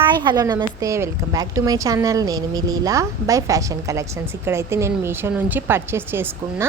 Hi hello నమస్తే welcome back to my channel. నేను మీ లీలా by fashion collections. ఇక్కడైతే నేను మీషో నుంచి పర్చేస్ చేసుకున్న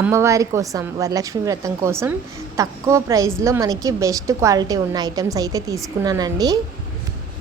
అమ్మవారి కోసం వరలక్ష్మి వ్రతం కోసం తక్కువ ప్రైస్లో మనకి బెస్ట్ క్వాలిటీ ఉన్న ఐటమ్స్ అయితే తీసుకున్నానండి.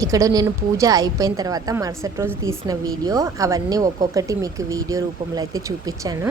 ఇక్కడ నేను పూజ అయిపోయిన తర్వాత మరుసటి రోజు తీసిన వీడియో అవన్నీ ఒక్కొక్కటి మీకు వీడియో రూపంలో అయితే చూపించాను.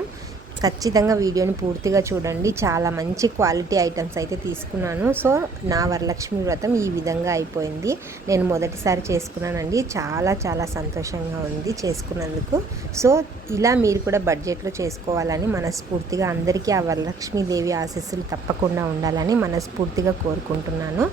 ఖచ్చితంగా వీడియోని పూర్తిగా చూడండి. చాలా మంచి క్వాలిటీ ఐటమ్స్ అయితే తీసుకున్నాను. సో నా వరలక్ష్మి వ్రతం ఈ విధంగా అయిపోయింది. నేను మొదటిసారి చేసుకున్నానండి. చాలా చాలా సంతోషంగా ఉంది చేసుకున్నందుకు. సో ఇలా మీరు కూడా బడ్జెట్లో చేసుకోవాలని మనస్ఫూర్తిగా అందరికీ ఆ వరలక్ష్మీదేవి ఆశీస్సులు తప్పకుండా ఉండాలని మనస్ఫూర్తిగా కోరుకుంటున్నాను.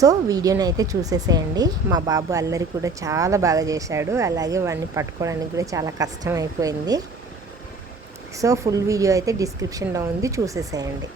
సో వీడియోని అయితే చూసేసేయండి. మా బాబు అల్లరి కూడా చాలా బాగా చేశాడు. అలాగే వాడిని పట్టుకోవడానికి కూడా చాలా కష్టం అయిపోయింది. సో ఫుల్ వీడియో అయితే డిస్క్రిప్షన్లో ఉంది, చూసేసేయండి.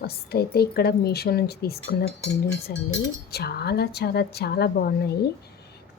ఫస్ట్ అయితే ఇక్కడ మీషో నుంచి తీసుకున్న కుందన్స్ అండి. చాలా చాలా చాలా బాగున్నాయి.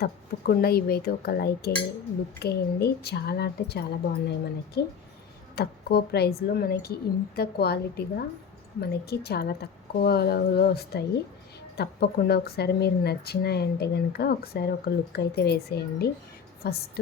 తప్పకుండా ఇవైతే ఒక లుక్ వేయండి. చాలా అంటే చాలా బాగున్నాయి. మనకి తక్కువ ప్రైస్లో మనకి ఇంత క్వాలిటీగా మనకి చాలా తక్కువలో వస్తాయి. తప్పకుండా ఒకసారి మీరు నచ్చినాయంటే కనుక ఒకసారి ఒక లుక్ అయితే వేసేయండి. ఫస్ట్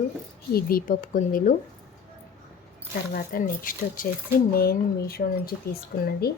ఈ దీపపు కుందులు, తర్వాత నెక్స్ట్ వచ్చేసి నేను మీషో నుంచి తీసుకున్నది.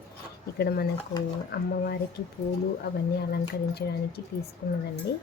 ఇక్కడ మనకు అమ్మవారికి పూలు అవన్నీ అలంకరించడానికి తీసుకున్నదండి.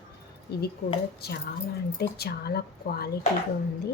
ఇది కూడా చాలా అంటే చాలా క్వాలిటీగా ఉంది.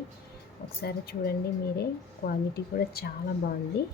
ఒకసారి చూడండి మీరే, క్వాలిటీ కూడా చాలా బాగుంది.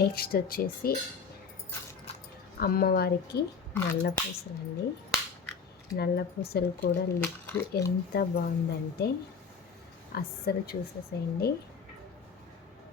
నెక్స్ట్ వచ్చేసి అమ్మవారికి నల్ల పూసలండి. నల్ల పూసలు కూడా లుక్ ఎంత బాగుందంటే అస్సలు చూసేసేయండి.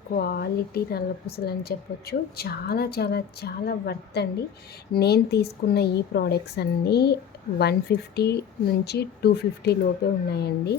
క్వాలిటీ నల్ల పూసలు అని చెప్పొచ్చు. చాలా చాలా చాలా వర్త్ అండి. నేను తీసుకున్న ఈ ప్రోడక్ట్స్ అన్నీ 150 నుంచి 250 లోపే ఉన్నాయండి.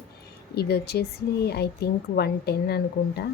ఇది వచ్చేసి ఐ థింక్ 110 అనుకుంటా.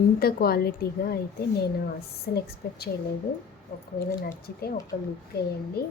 ఇంత క్వాలిటీగా అయితే నేను అస్సలు ఎక్స్పెక్ట్ చేయలేదు. ఒకవేళ నచ్చితే ఒక లుక్ వేయండి.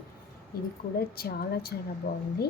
ఇది కూడా చాలా చాలా బాగుంది.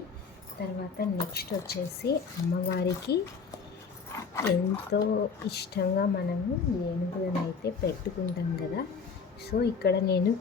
తర్వాత నెక్స్ట్ వచ్చేసి అమ్మవారికి ఎంతో ఇష్టంగా మనము ఏనుగులను అయితే పెట్టుకుంటాం కదా. సో ఇక్కడ నేను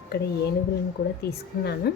ఇక్కడ ఏనుగులను కూడా తీసుకున్నాను.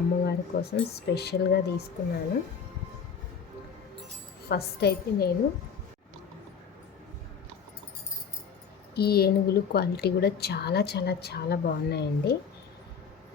అమ్మవారి కోసం స్పెషల్గా తీసుకున్నాను. ఫస్ట్ అయితే నేను ఈ ఏనుగులు క్వాలిటీ కూడా చాలా చాలా చాలా బాగున్నాయండి.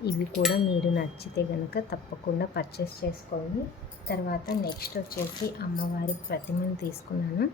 ఇవి కూడా మీరు నచ్చితే కనుక తప్పకుండా పర్చేస్ చేసుకోండి. తర్వాత నెక్స్ట్ వచ్చేసి అమ్మవారి ప్రతిమను తీసుకున్నాను.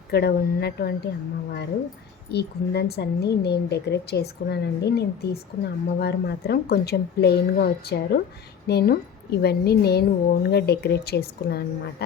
ఇక్కడ ఉన్నటువంటి అమ్మవారు ఈ కుందన్స్ అన్నీ నేను డెకరేట్ చేసుకున్నానండి. నేను తీసుకున్న అమ్మవారు మాత్రం కొంచెం ప్లెయిన్గా వచ్చారు. ఇవన్నీ నేను ఓన్గా డెకరేట్ చేసుకున్నాను అనమాట.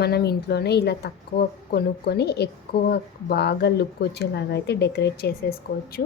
మనం ఇంట్లోనే ఇలా తక్కువ కొనుక్కొని ఎక్కువ బాగా లుక్ వచ్చేలాగా అయితే డెకరేట్ చేసేసుకోవచ్చు.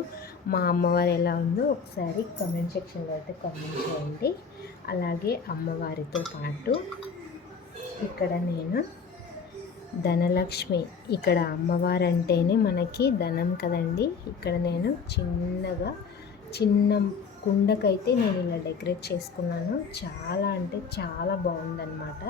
మా అమ్మవారు ఎలా ఉందో ఒకసారి కామెంట్ సెక్షన్లో అయితే కామెంట్ చేయండి. అలాగే అమ్మవారితో పాటు ఇక్కడ నేను ధనలక్ష్మి, ఇక్కడ అమ్మవారు అంటేనే మనకి ధనం కదండి. ఇక్కడ నేను చిన్న కుండకైతే నేను ఇలా డెకరేట్ చేసుకున్నాను. చాలా అంటే చాలా బాగుందన్నమాట.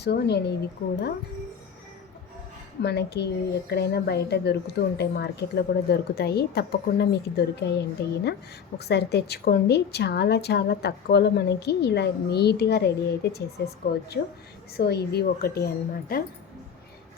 సో నేను ఇవి కూడా మనకి ఎక్కడైనా బయట దొరుకుతూ ఉంటాయి, మార్కెట్లో కూడా దొరుకుతాయి. తప్పకుండా మీకు దొరికాయి అంటే ఒకసారి తెచ్చుకోండి. చాలా చాలా తక్కువలో మనకి ఇలా నీట్గా రెడీ అయితే చేసేసుకోవచ్చు. సో ఇది ఒకటి అన్నమాట.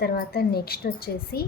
తర్వాత నెక్స్ట్ వచ్చేసి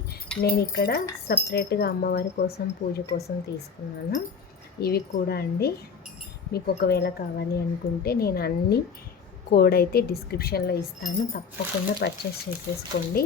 నేను ఇక్కడ సపరేట్గా అమ్మవారి కోసం పూజ కోసం తీసుకున్నాను. ఇవి కూడా అండి మీకు ఒకవేళ కావాలి అనుకుంటే నేను అన్నీ కోడ్ అయితే డిస్క్రిప్షన్లో ఇస్తాను. తప్పకుండా పర్చేస్ చేసేసుకోండి.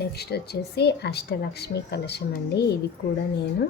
నెక్స్ట్ వచ్చేసి అష్టలక్ష్మి కలశం అండి. ఇది కూడా నేను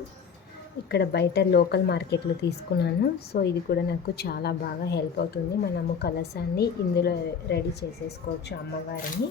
ఇక్కడ బయట లోకల్ మార్కెట్లో తీసుకున్నాను. సో ఇది కూడా నాకు చాలా బాగా హెల్ప్ అవుతుంది. మనము కలశాన్ని ఇందులో రెడీ చేసేసుకోవచ్చు అమ్మవారిని.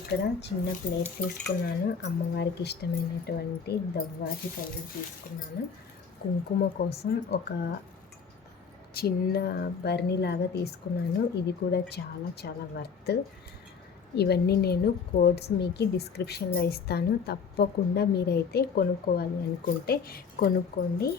ఇక్కడ చిన్న ప్లేట్ తీసుకున్నాను. అమ్మవారికి ఇష్టమైనటువంటి దవ్వాకి పౌడర్ తీసుకున్నాను. కుంకుమ కోసం ఒక చిన్న బర్నీ లాగా తీసుకున్నాను. ఇది కూడా చాలా చాలా వర్త్. ఇవన్నీ నేను కోడ్స్ మీకు డిస్క్రిప్షన్లో ఇస్తాను. తప్పకుండా మీరైతే కొనుక్కోవాలి అనుకుంటే కొనుక్కోండి.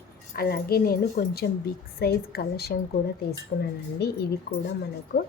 అలాగే నేను కొంచెం బిగ్ సైజ్ కలెక్షన్ కూడా తీసుకున్నానండి. ఇది కూడా మనకు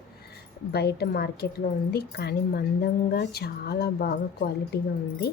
బయట మార్కెట్లో ఉంది, కానీ మందంగా చాలా బాగా క్వాలిటీగా ఉంది.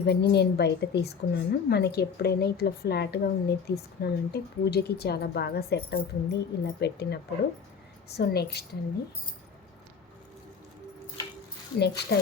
ఇవన్నీ నేను బయట తీసుకున్నాను. మనకి ఎప్పుడైనా ఇట్లా ఫ్లాట్గా ఉండేది తీసుకున్నామంటే పూజకి చాలా బాగా సెట్ అవుతుంది ఇలా పెట్టినప్పుడు. సో నెక్స్ట్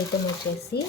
ఐటెం వచ్చేసి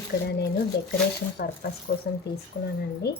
ఇక్కడ నేను డెకరేషన్ పర్పస్ కోసం తీసుకున్నానండి.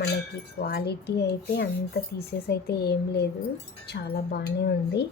మనకి క్వాలిటీ అయితే అంత తీసేసి అయితే ఏం లేదు, చాలా బాగానే ఉంది.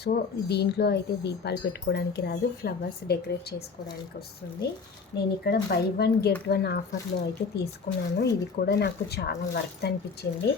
సో దీంట్లో అయితే దీపాలు పెట్టుకోవడానికి రాదు, ఫ్లవర్స్ డెకరేట్ చేసుకోవడానికి వస్తుంది. నేను ఇక్కడ బై 1 గెట్ 1 ఆఫర్లో అయితే తీసుకున్నాను. ఇది కూడా నాకు చాలా వర్త్ అనిపించింది.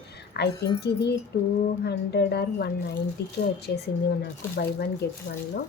ఐ థింక్ ఇది 200 or 190కే వచ్చేసింది నాకు బై 1 గెట్ 1లో.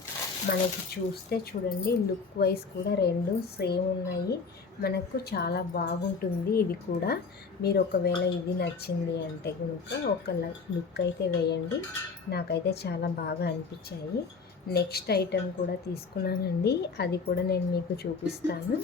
మనకి చూస్తే చూడండి, లుక్ వైజ్ కూడా రెండు సేమ్ ఉన్నాయి. మనకు చాలా బాగుంటుంది. ఇది కూడా మీరు ఒకవేళ ఇది నచ్చింది అంటే కనుక ఒక లుక్ అయితే వేయండి. నాకైతే చాలా బాగా అనిపించాయి. నెక్స్ట్ ఐటెం కూడా తీసుకున్నానండి, అది కూడా నేను మీకు చూపిస్తాను.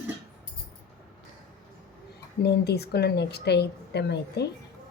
నేను తీసుకున్న నెక్స్ట్ ఐటెం అయితే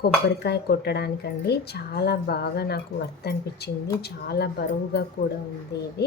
కొబ్బరికాయ కొట్టడానికండి. చాలా బాగా నాకు వర్త్ అనిపించింది, చాలా బరువుగా కూడా ఉంది ఇది.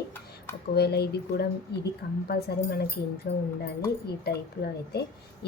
ఒకవేళ ఇది కంపల్సరీ మనకి ఇంట్లో ఉండాలి ఈ టైప్లో అయితే.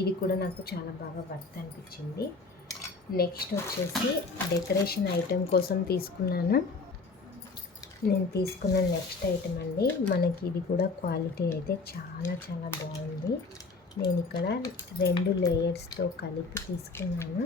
ఇది కూడా నాకు చాలా బాగా వర్త్ అనిపించింది. నెక్స్ట్ వచ్చేసి డెకరేషన్ ఐటెం కోసం తీసుకున్నాను. నేను తీసుకున్న నెక్స్ట్ ఐటెం అండి, మనకి ఇది కూడా క్వాలిటీ అయితే చాలా చాలా బాగుంది. నేను ఇక్కడ 2 లేయర్స్తో కలిపి తీసుకున్నాను.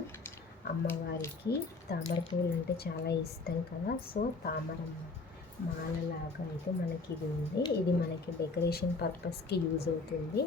అమ్మవారికి తామర పువ్వులు అంటే చాలా ఇష్టం కదా, సో తామర మాలలాగా అయితే మనకి ఇది ఉంది. ఇది మనకి డెకరేషన్ పర్పస్కి యూజ్ అవుతుంది.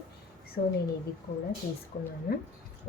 సో నేను ఇది కూడా తీసుకున్నాను.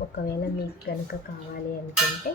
ఒకవేళ మీకు కనుక కావాలి అనుకుంటే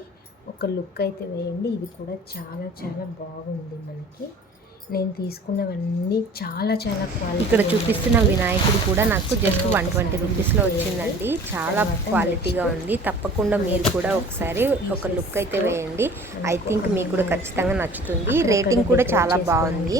ఒక లుక్ అయితే వేయండి. ఇది కూడా చాలా చాలా బాగుంది మనకి. నేను తీసుకున్నవన్నీ చాలా చాలా క్వాలిటీ. ఇక్కడ చూపిస్తున్న వినాయకుడు కూడా నాకు జస్ట్ 120 రూపీస్లో వచ్చిందండి. చాలా క్వాలిటీగా ఉంది. తప్పకుండా మీరు కూడా ఒకసారి ఒక లుక్ అయితే వేయండి. ఐ థింక్ మీకు కూడా ఖచ్చితంగా నచ్చుతుంది. రేటింగ్ కూడా చాలా బాగుంది.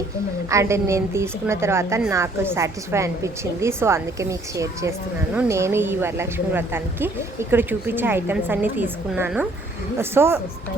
అండ్ నేను తీసుకున్న తర్వాత నాకు సాటిస్ఫై అనిపించింది. సో అందుకే మీకు షేర్ చేస్తున్నాను. నేను ఈ వరలక్ష్మి వ్రతానికి ఇక్కడ చూపించే ఐటమ్స్ అన్నీ తీసుకున్నాను. సో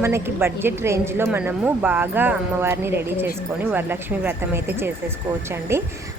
మనకి బడ్జెట్ రేంజ్లో మనము బాగా అమ్మవారిని రెడీ చేసుకొని వరలక్ష్మి వ్రతం అయితే చేసేసుకోవచ్చండి.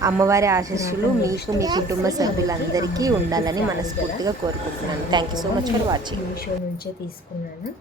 అమ్మవారి ఆశీస్సులు మీకు, మీ కుటుంబ సభ్యులందరికీ ఉండాలని మనస్ఫూర్తిగా కోరుకుంటున్నాను. Thank you so much for watching. Meesho నుంచే తీసుకున్నాను,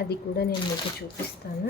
అది కూడా నేను మీకు చూపిస్తాను.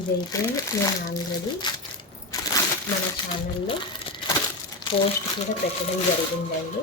ఇదైతే నేను ఆల్రెడీ మన ఛానల్లో పోస్ట్ కూడా పెట్టడం జరిగిందండి.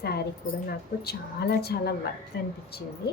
శారీ కూడా నాకు చాలా చాలా వర్త్ అనిపించింది.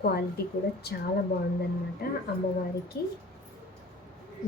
క్వాలిటీ కూడా చాలా బాగుందన్నమాట. అమ్మవారికి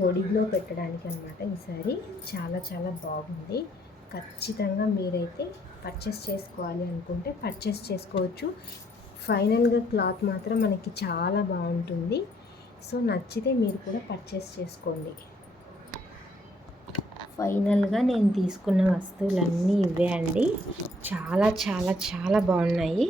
ఒడిలో పెట్టడానికి అన్నమాట ఈ శారీ. చాలా చాలా బాగుంది. ఖచ్చితంగా మీరైతే పర్చేస్ చేసుకోవాలి అనుకుంటే పర్చేస్ చేసుకోవచ్చు. ఫైనల్గా క్లాత్ మాత్రం మనకి చాలా బాగుంటుంది. సో నచ్చితే మీరు కూడా పర్చేస్ చేసుకోండి. ఫైనల్గా నేను తీసుకున్న వస్తువులన్నీ ఇవే అండి. చాలా చాలా చాలా బాగున్నాయి.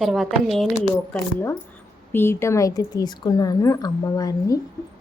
తర్వాత నేను లోకల్లో పీఠం అయితే తీసుకున్నాను. అమ్మవారిని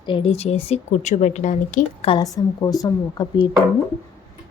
రెడీ చేసి కూర్చోబెట్టడానికి కలశం కోసం ఒక పీఠము,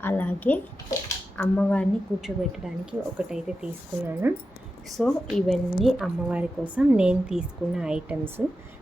అలాగే అమ్మవారిని కూర్చోబెట్టడానికి ఒకటైతే తీసుకున్నాను. సో ఇవన్నీ అమ్మవారి కోసం నేను తీసుకున్న ఐటమ్స్.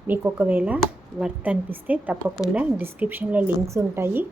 మీకు ఒకవేళ వర్త్ అనిపిస్తే తప్పకుండా డిస్క్రిప్షన్లో లింక్స్ ఉంటాయి,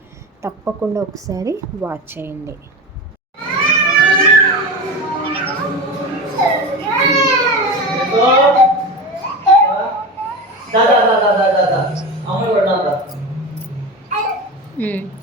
తప్పకుండా ఒకసారి వాచ్ చేయండి.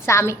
సామి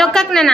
తొక్కకు నాన్న.